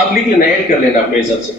अब लिख लेना, ऐड कर लेना अपने हिसाब से।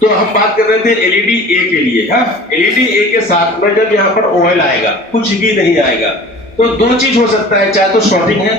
तो हम बात कर रहे थे एलईडी ए के लिए। हाँ, एलईडी ए के साथ में जब यहाँ पर ओएल आएगा, कुछ भी नहीं आएगा, तो दो चीज हो सकता है, चाहे तो शॉर्टिंग है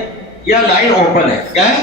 या लाइन ओपन है। क्या है?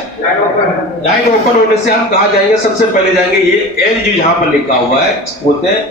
लाइन ओपन होने से हम कहा जाएंगे, सबसे पहले जाएंगे ये एल जो यहाँ पर लिखा हुआ है बोलते हैं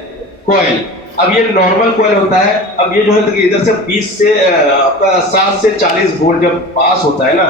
कॉइल। अब ये नॉर्मल कॉइल होता है। अब ये जो है इधर से 20 से आपका 7 से 40 वोल्ट जब पास होता है ना,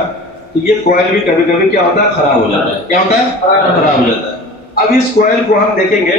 तो ये कॉइल भी कभी कभी क्या होता है, खराब हो जाता है। क्या होता है? खराब हो जाता है। अब इस कॉइल को हम देखेंगे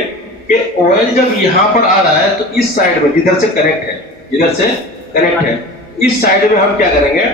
कि ऑयल जब यहाँ पर आ रहा है तो इस साइड में जिधर से कनेक्ट है, जिधर से कनेक्ट है, इस साइड में हम क्या करेंगे,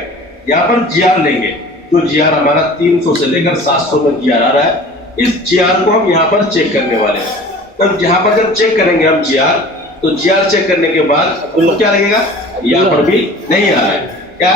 यहाँ पर जीआर लेंगे। जो जीआर हमारा 300 से लेकर 700 में जीआर आ रहा है, इस जीआर को हम यहाँ पर चेक करने वाले हैं। तब यहाँ पर जब चेक करेंगे हम जीआर, तो जीआर चेक करने के बाद तो क्या लगेगा, यहाँ पर भी नहीं आ रहा है। क्या?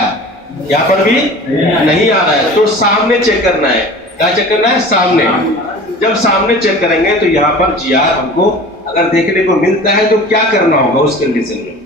यहाँ पर भी नहीं आ रहा है, तो सामने चेक करना है। क्या चेक करना है? सामने। जब सामने चेक करेंगे तो यहाँ पर जीआर हमको अगर देखने को मिलता है तो क्या करना होगा उस कंडीशन में।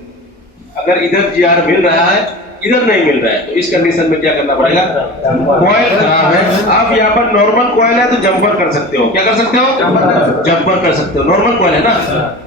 अगर इधर जीआर मिल रहा है, इधर नहीं मिल रहा है, तो इस कंडीशन में क्या करना पड़ेगा, कॉइल खराब है। आप यहाँ पर नॉर्मल कॉइल है तो जंपर कर सकते हो। क्या कर सकते हो? जंपर कर सकते हो। नॉर्मल कॉइल है ना,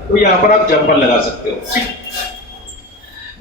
तो यहाँ पर आप जंपर लगा सकते हो।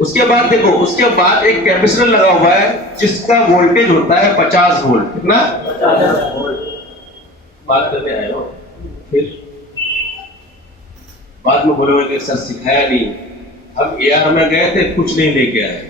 उसके बाद देखो, उसके बाद एक कैपेसिटर लगा हुआ है जिसका वोल्टेज होता है 50 वोल्ट। कितना? 50 वोल्ट। बात करने आए हो, फिर बाद में बोलोगे कि सर सिखाया नहीं, हम एआर में गए थे, कुछ नहीं लेके आए।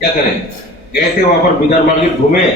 क्या करें? गए थे वहां पर बिदर मार्केट घूमे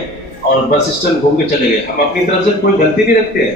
और बस स्टैंड घूम के चले गए। हम अपनी तरफ से कोई गलती नहीं रखते हैं,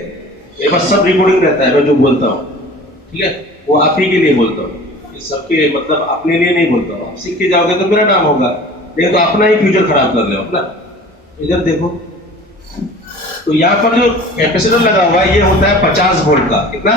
मेरे पास सब रिकॉर्डिंग रहता है। मैं जो बोलता हूँ, ठीक है, वो आप ही के लिए बोलता हूँ, सबके मतलब अपने लिए नहीं बोलता हूँ। आप सीख के जाओगे तो मेरा नाम होगा, नहीं तो अपना ही फ्यूचर खराब कर रहे हो अपना। इधर देखो, तो यहाँ पर जो कैपेसिटर लगा हुआ है ये होता है 50 वोल्ट का। कितना?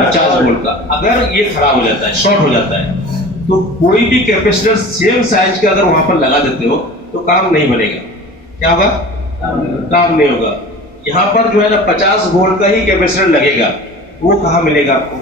50 वोल्ट का। अगर ये खराब हो जाता है, शॉर्ट हो जाता है, तो कोई भी कैपेसिटर सेम साइज का अगर वहां पर लगा देते हो तो काम नहीं बनेगा। क्या होगा? काम नहीं होगा। यहाँ पर जो है ना 50 वोल्ट का ही कैपेसिटर लगेगा। वो कहाँ मिलेगा आपको?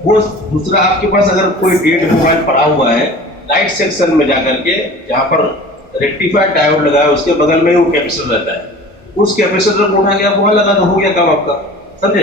वो दूसरा आपके पास अगर कोई डेट मोबाइल पड़ा हुआ है, लाइट सेक्शन में जाकर के जहाँ पर रेक्टिफायर डायोड लगा है उसके बगल में वो कैपेसिटर रहता है, उस कैपेसिटर को उठा के आप वहां लगा दो, हो गया काम आपका। समझे?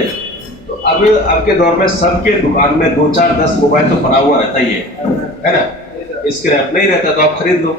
तो अब आपके दौर में सबके दुकान में 2, 4, 10 मोबाइल तो पड़ा हुआ रहता ही है ना? स्क्रैप नहीं रहता तो आप खरीद लो।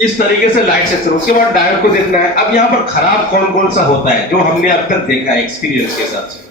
इस तरीके से लाइट सेक्शन। उसके बाद डायोड को देखना है। अब यहाँ पर खराब कौन कौन सा होता है जो हमने अब तक देखा है एक्सपीरियंस के हिसाब से,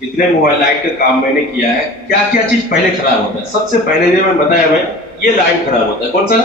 जितने मोबाइल लाइट का काम मैंने किया है, क्या क्या चीज पहले खराब होता है। सबसे पहले जो मैं बताया, मैं ये लाइन खराब होता है। कौन सा?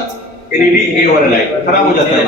एलईडी ए वाला लाइट खराब हो जाता है।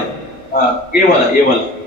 ए वाला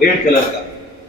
रेड कलर का,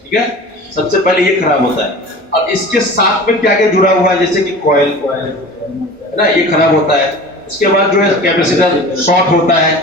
ठीक है, सबसे पहले ये खराब होता है। अब इसके साथ में क्या क्या जुड़ा हुआ है, जैसे कि कॉइल है ना, ये खराब होता है। उसके बाद जो है कैपेसिटर शॉर्ट होता है,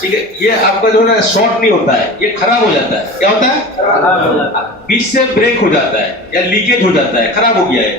ठीक है, ये आपका जो है ना शॉर्ट नहीं होता है, ये खराब हो जाता है। क्या होता है? बीच से ब्रेक हो जाता है या लीकेज हो जाता है, खराब हो गया है।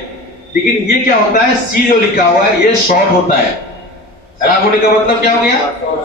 लेकिन ये क्या होता है, सी जो लिखा हुआ है ये शॉर्ट होता है। खराब होने का मतलब क्या हो गया?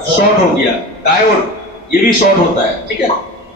शॉर्ट हो गया। डायोड ये भी शॉर्ट होता है, ठीक है।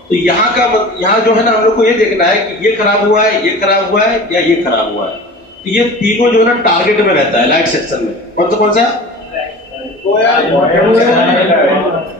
तो यहाँ जो है ना हम लोग को ये देखना है कि ये खराब हुआ है, ये खराब हुआ है या ये खराब हुआ है। तो ये तीनों जो है ना टारगेट में रहता है लाइट सेक्शन में। कौन सा?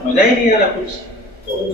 मजा ही नहीं आ रहा कुछ,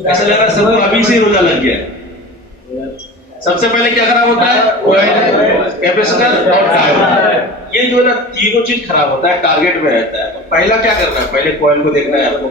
ऐसा लग रहा है सबको अभी से रोजा लग गया। सबसे पहले क्या खराब होता है? कैपेसिटर और डायोड। ये जो है ना तीनों चीज खराब होता है, टारगेट में रहता है। तो पहला क्या करना है, पहले कॉइल को देखना है आपको,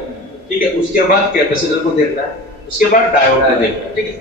ठीक है, उसके बाद कैपेसिटर को देखना है, उसके बाद डायोड को देखना है, ठीक है।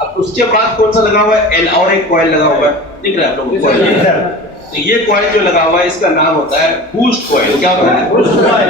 अब उसके बाद कौन सा लगा हुआ है? एल और एक कॉइल लगा हुआ है, दिख रहा है आप लोगों को? तो ये कॉइल जो लगा हुआ है इसका नाम होता है बूस्ट कॉइल। क्या होता है?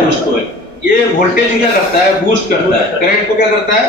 Boost coil. ये वोल्टेज क्या करता है? बूस्ट करता है। करंट को क्या करता है?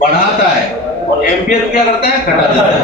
बढ़ाता है। और एम्पियर को क्या करता है? घटा देता है।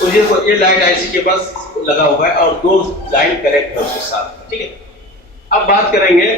तो ये लाइट आईसी के पास लगा हुआ है और दो लाइन कनेक्ट है उसके साथ, ठीक है। अब बात करेंगे,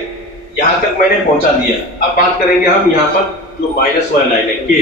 यहाँ तक मैंने पहुंचा दिया। अब बात करेंगे हम यहाँ पर जो माइनस वाला लाइन है के,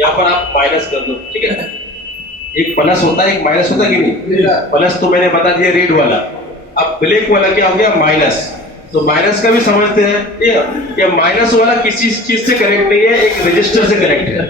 यहाँ पर आप माइनस कर दो, ठीक है। एक प्लस होता है, एक माइनस होता है कि नहीं? प्लस तो मैंने बता दिया रेड वाला। अब ब्लैक वाला क्या हो गया? माइनस। तो माइनस का भी समझते हैं, ये माइनस वाला किसी चीज से कनेक्ट नहीं है, एक रजिस्टर से कनेक्ट है,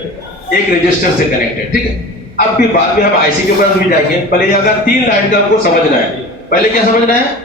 एक रजिस्टर से कनेक्ट है, ठीक है। अब भी बाद में हम आईसी के पास भी जाएंगे। पहले अगर 3 लाइन का आपको समझना है, पहले क्या समझना है?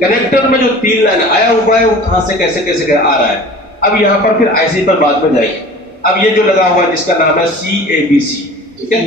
कनेक्टर में जो 3 लाइन आया हुआ है वो कहां से कैसे आ रहा है। अब यहाँ पर फिर आईसी पर बाद में जाएंगे, अब ये जो लगा हुआ है जिसका नाम है CABC, ठीक है,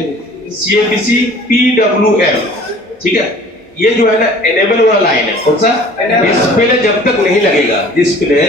CABC PWM, ठीक है, ये जो है ना एनेबल वाला लाइन है। कौन सा? डिस्प्ले जब तक नहीं लगेगा, डिस्प्ले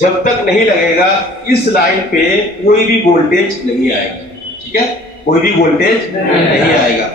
जब तक नहीं लगेगा इस लाइन पे कोई भी वोल्टेज नहीं आएगा, ठीक है, कोई भी वोल्टेज नहीं आएगा।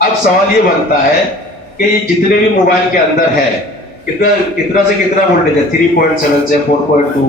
अब सवाल ये बनता है कि ये जितने भी मोबाइल के अंदर है कितना कितना से कितना वोल्टेज है, 3.7 से 4.2,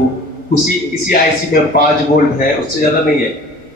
किसी आईसी में 5 वोल्ट है, उससे ज्यादा नहीं है।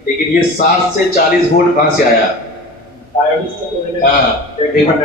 लेकिन ये 7 से 40 वोल्ट कहां से आया?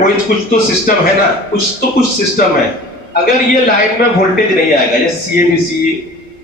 कोई कुछ तो सिस्टम है ना, कुछ सिस्टम है। अगर ये लाइन में वोल्टेज नहीं आएगा, जैसे CABC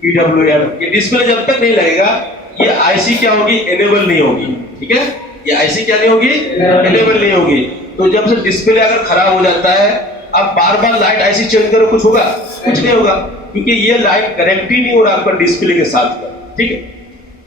PWM, ये डिस्प्ले जब तक नहीं लगेगा ये आईसी क्या होगी? एनेबल नहीं होगी, ठीक है, ये आईसी क्या नहीं होगी? एनेबल नहीं होगी। तो जब से डिस्प्ले अगर खराब हो जाता है, अब बार बार लाइट आईसी चेंज करो, कुछ होगा? कुछ नहीं होगा, क्योंकि ये लाइट कनेक्ट ही नहीं हो रहा आपका डिस्प्ले के साथ, ठीक है।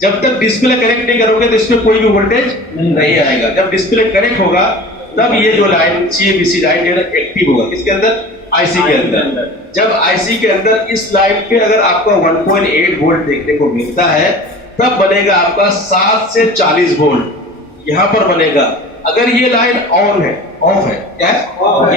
जब तक डिस्प्ले कनेक्ट नहीं करोगे तो इसमें कोई भी वोल्टेज नहीं आएगा। जब डिस्प्ले कनेक्ट होगा तब ये जो लाइन CABC लाइन जो है एक्टिव होगा, किसके अंदर? आईसी के अंदर। जब आईसी के अंदर इस लाइन पे अगर आपका 1.8 वोल्ट देखने को मिलता है तब बनेगा आपका 7 से 40 वोल्ट यहां पर बनेगा। अगर ये लाइन ऑन है, ऑफ है, क्या है?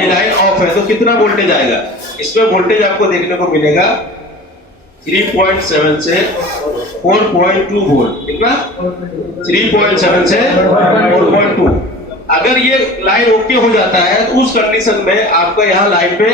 ये लाइन ऑफ है तो कितना वोल्टेज आएगा? इसमें वोल्टेज आपको देखने को मिलेगा 3.7 से 4.2 वोल्ट। कितना? 3.7 से 4.2। अगर ये लाइन ओके हो जाता है तो उस कंडीशन में आपका यहाँ लाइन पे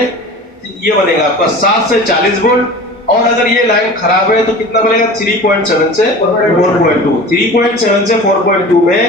ये बनेगा आपका 7 से 40 वोल्ट, और अगर ये लाइन खराब है तो कितना बनेगा? 3.7 से 4.2। 3.7 से 4.2 में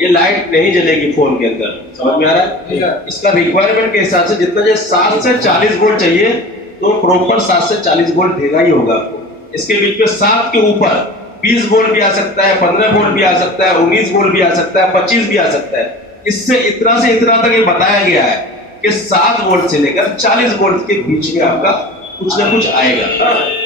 ये लाइट नहीं जलेगी फोन के अंदर। समझ में आ रहा है? इसका रिक्वायरमेंट के हिसाब से जितना जो 7 से 40 वोल्ट चाहिए तो प्रॉपर 7 से 40 वोल्ट देगा ही होगा आपको। इसके बीच में 7 के ऊपर 20 वोल्ट भी आ सकता है, 15 वोल्ट भी आ सकता है, 19 वोल्ट भी आ सकता है, 25 भी आ सकता है। इससे इतना से इतना तक ये बताया गया है कि 7 वोल्ट से लेकर 40 वोल्ट के बीच में आपका कुछ ना कुछ आएगा।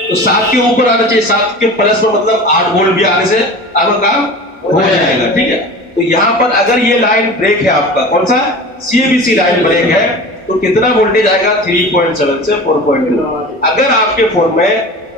तो 7 के ऊपर आना चाहिए, 7 के प्लस में मतलब 8 वोल्ट भी आने से आपका काम हो जाएगा, ठीक है। तो यहाँ पर अगर ये लाइन ब्रेक है आपका, कौन सा? CABC लाइन ब्रेक है, तो कितना वोल्टेज आएगा? 3.7 से 4.2। अगर आपके फोन में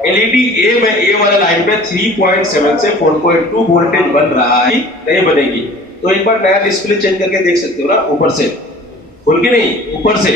LED A में A वाला लाइन पे 3.7 से 4.2 वोल्टेज बन रहा है, नहीं बनेगी तो एक बार नया डिस्प्ले चेंज करके देख सकते हो ना, ऊपर से खोल के नहीं, ऊपर से।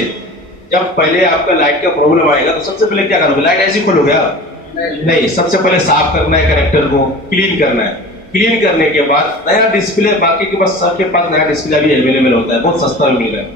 जब पहले आपका लाइट का प्रॉब्लम आएगा तो सबसे पहले क्या करोगे? लाइट ऐसी खोलोगे आप? नहीं, सबसे पहले साफ करना है, कनेक्टर को क्लीन करना है। क्लीन करने के बाद नया डिस्प्ले, बाकी के पास सबके पास नया डिस्प्ले भी अवेलेबल होता है, बहुत सस्ता में मिल रहा है,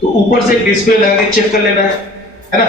तो ऊपर से डिस्प्ले लगा के चेक कर लेना है ना,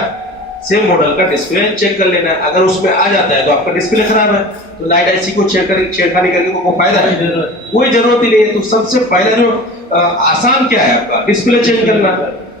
सेम मॉडल का डिस्प्ले चेक कर लेना है। अगर उसमें आ जाता है तो आपका डिस्प्ले खराब है, तो लाइट आईसी को छेड़खानी करके कोई फायदा है? कोई जरूरत ही नहीं है। तो सबसे पहले जो आसान क्या है आपका? डिस्प्ले चेंज करना।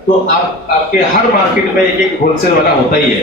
तो आपके हर मार्केट में एक होलसेल वाला होता ही है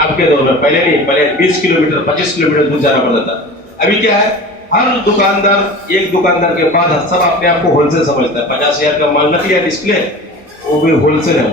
आपके दौर में। पहले नहीं, पहले 20 किलोमीटर 25 किलोमीटर दूर जाना पड़ता था। अभी क्या है, हर दुकानदार, एक दुकानदार के बाद सब अपने आप को होलसेल समझता है। 50,000 का माल रख लिया डिस्प्ले, वो भी होलसेल है,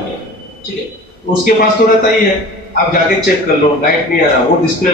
ठीक है, तो उसके पास तो रहता ही है। आप जाके चेक कर लो, लाइट नहीं आ रहा, वो डिस्प्ले